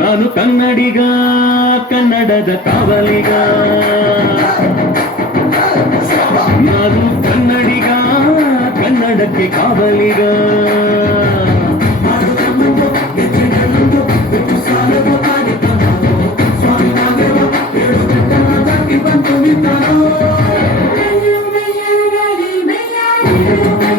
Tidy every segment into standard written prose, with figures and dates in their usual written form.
ನಾನು ಕನ್ನಡಿಗ ಕನ್ನಡದ ಕಾವಲಿಗ ನಾನು ಕನ್ನಡಿಗ ಕನ್ನಡಕ್ಕೆ ಕಾವಲಿಗ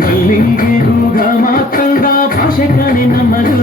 ಮಲ್ಲಿಗೆ ರೋಗ ಮಾತಂದ ಭಾಷೆ ಕಣೆ ನಮ್ಮದು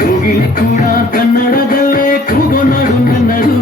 ಕೋಗಿಲೆ ಕೂಡ ಕನ್ನಡದಲ್ಲೇ ಕೂಗೋ ನಾಡು ನನ್ನದು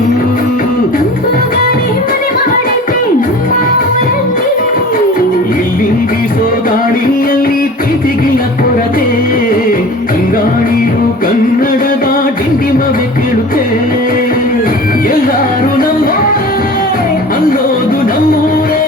ಇಲ್ಲಿ ಬೀಸೋ ಗಾಳಿಯಲ್ಲಿ ಪ್ರೀತಿಗಿಲ್ಲ ಕೊರತೆ ಕಂಗಾಳಿಯು ಕನ್ನಡದ ಡಿಂಡಿಮವೆ ಕೇಳುತ್ತೆ ಎಲ್ಲರೂ ನಮ್ಮೋರೇ ಅನ್ನೋದು ನಮ್ಮೂರೇ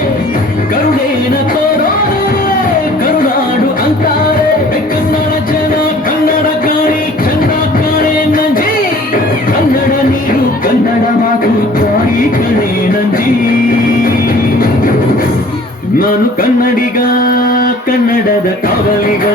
ಕರುಣೇನ ತೋರೋರೆ ಕರುನಾಡು ಅಂತಾರೆ ಕನ್ನಡ ಜನ ಕನ್ನಡ ಕಾಣಿ ಚಂದ ಕಾಣೆ ನಂಜಿ ಕನ್ನಡ ನೀರು ಕನ್ನಡ ಮಾತು ಕಾಣಿ ಕಣೆ ನಂಜಿ ನಾನು ಕನ್ನಡಿಗ ಕನ್ನಡದ ಕಾವಲಿಗ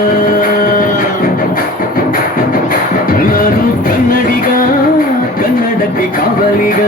ನಾನು ಕನ್ನಡಿಗ ಕನ್ನಡಕ್ಕೆ ಕಾವಲಿಗ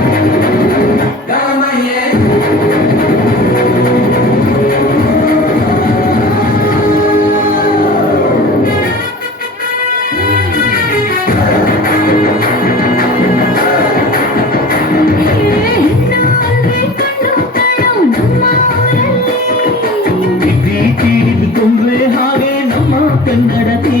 ಕನ್ನಡತಿ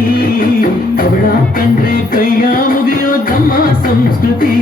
ಅವಳ ಕಂಡ್ರೆ ಕೈಯ ಮುಗಿಯೋ ನಮ್ಮ ಸಂಸ್ಕೃತಿ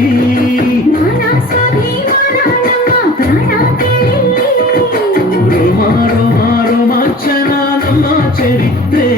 ರೋಮಾಂಚನ ನಮ್ಮ ಚರಿತ್ರೆ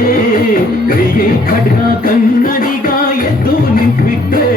ಕೈಗೆ ಖಡ್ಗ ಕನ್ನಡಿಗ ಎದ್ದು ನಿಂತ್ಬಿಟ್ರೆ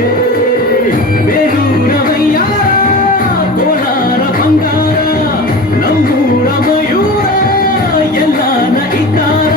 ಬೇರೂರವಯ್ಯ ಕೋಲಾರ ಬಂಗಾರ ನಮ್ಮೂರ ಮಯೂರ ಎಲ್ಲಾನ ಇದ್ದಾರ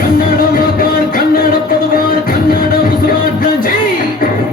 ಕನ್ನಡ ಮಾತಾಡ್ ಕನ್ನಡ ಪದವಾರ ಕನ್ನಡ ಉಸಿರಾಟ ಜೈ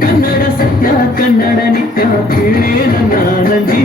ಕನ್ನಡ ಸತ್ಯ ಕನ್ನಡ ನಿತ್ಯ ಕೇಳೇ ನನ್ನ ನಂಜಿ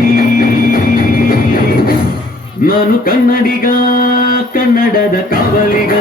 ನಾನು ಕನ್ನಡಿಗ ಕನ್ನಡದ ಕಾವಲಿಗ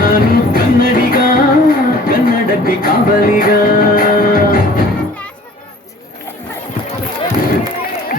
ನಾನು ಕನ್ನಡಿಗ ಕನ್ನಡಕ್ಕೆ ಕಾವಲಿಗ.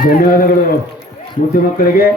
ಧನ್ಯವಾದಗಳು ಮುದ್ದು ಮಕ್ಕಳಿಗೆ.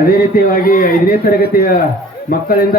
ಅದೇ ರೀತಿಯಾಗಿ 5ನೇ ತರಗತಿಯ ಮಕ್ಕಳಿಂದ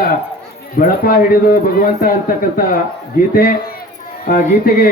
ಬಳಪ ಹಿಡಿದು ಭಗವಂತ ಅಂತಕ್ಕಂಥ ಗೀತೆ, ಆ ಗೀತೆಗೆ